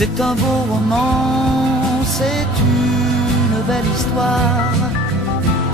C'est un beau roman, c'est une belle histoire,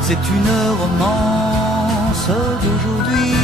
c'est une romance d'aujourd'hui.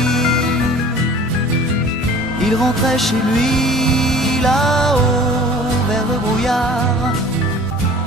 Il rentrait chez lui là-haut vers le brouillard,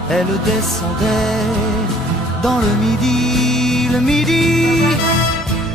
elle descendait dans le midi,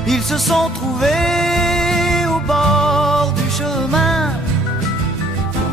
ils se sont trouvés au bord du chemin,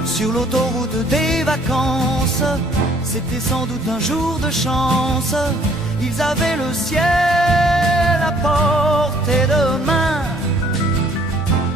sur l'autoroute des vacances. C'était sans doute un jour de chance, ils avaient le ciel à portée de main,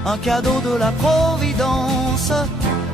un cadeau de la Providence,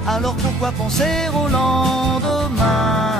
alors pourquoi penser au lendemain?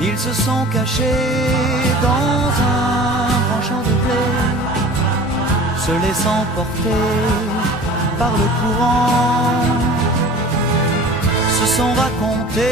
Ils se sont cachés dans un grand champ de blé, se laissant porter par le courant, se sont raconté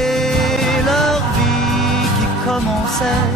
leur vie qui commençait.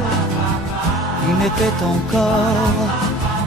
Ils n'étaient encore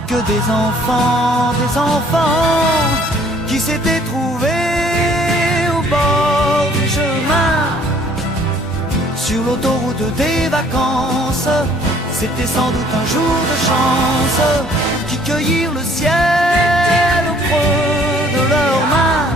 que des enfants qui s'étaient trouvés au bord du chemin, sur l'autoroute des vacances. C'était sans doute un jour de chance, qui cueillirent le ciel au creux de leurs mains,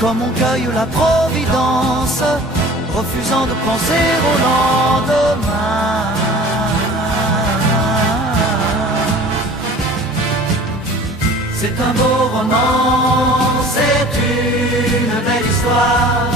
comme on cueille la Providence, refusant de penser au lendemain. C'est un beau roman, c'est une belle histoire,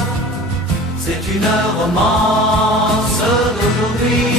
c'est une romance d'aujourd'hui.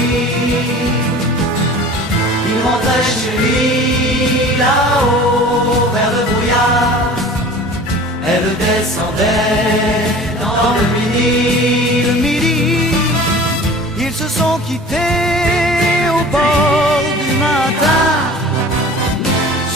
Il rentrait chez lui là-haut vers le brouillard, elle descendait dans le midi. Ils se sont quittés au bord du matin,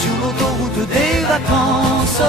sur l'autoroute des vacances.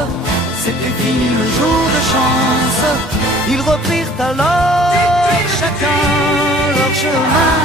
C'était fini le jour de chance, ils reprirent alors chacun leur chemin,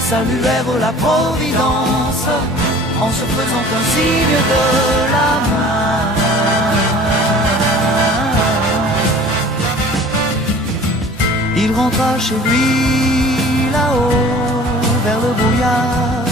saluèrent la Providence en se faisant un signe de la main. Il rentra chez lui là-haut vers le brouillard,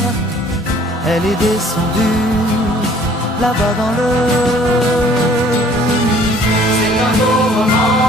elle est descendue là-bas dans le midi. C'est un beau roman,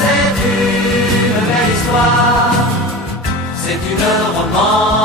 c'est une belle histoire, c'est une romance